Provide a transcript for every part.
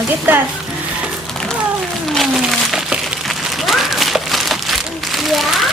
Look at that. Yeah.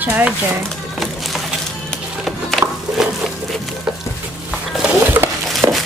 Charger.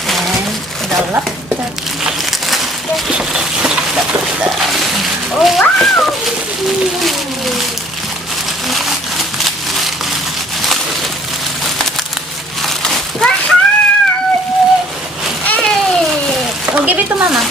And the laptop. Oh, wow! Oh, give it to Mama.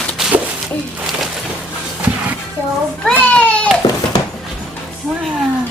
So big! Wow.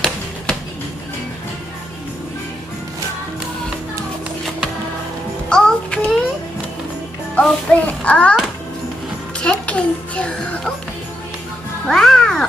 Open up. Chicken soup. Wow!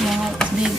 Yeah, it's big.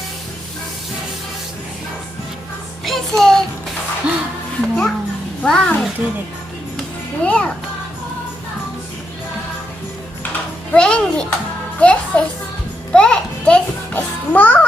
Pieces. Wow. Wow. You did it. Yeah. Wendy, this is big. This is small.